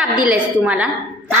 ताप दिलायस तू मला? हा,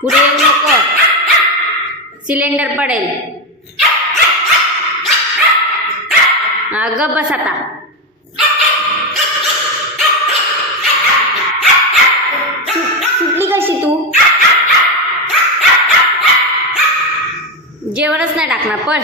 पुढे येऊ नको, सिलेंडर पडेल. गप बस आता. सुटली कशी तू? जेवणच नाही टाकणार. पळ,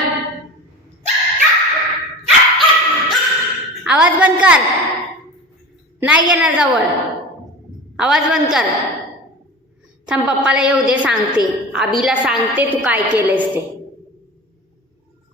आवाज बंद कर. नाही येणार जवळ. आवाज बंद कर. थांब, पप्पाला येऊ दे, सांगते. आबीला सांगते तू काय केलंयस ते.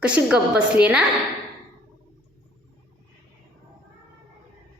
कशी गप बसली ना.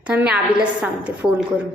थांब, मी आबीलाच सांगते फोन करून.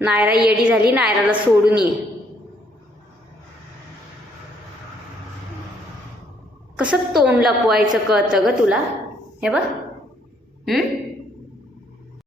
नायरा येडी झाली, नायराला सोडून ये. कसं तोंड लपवायचं कळतं ग तुला? हे बघ.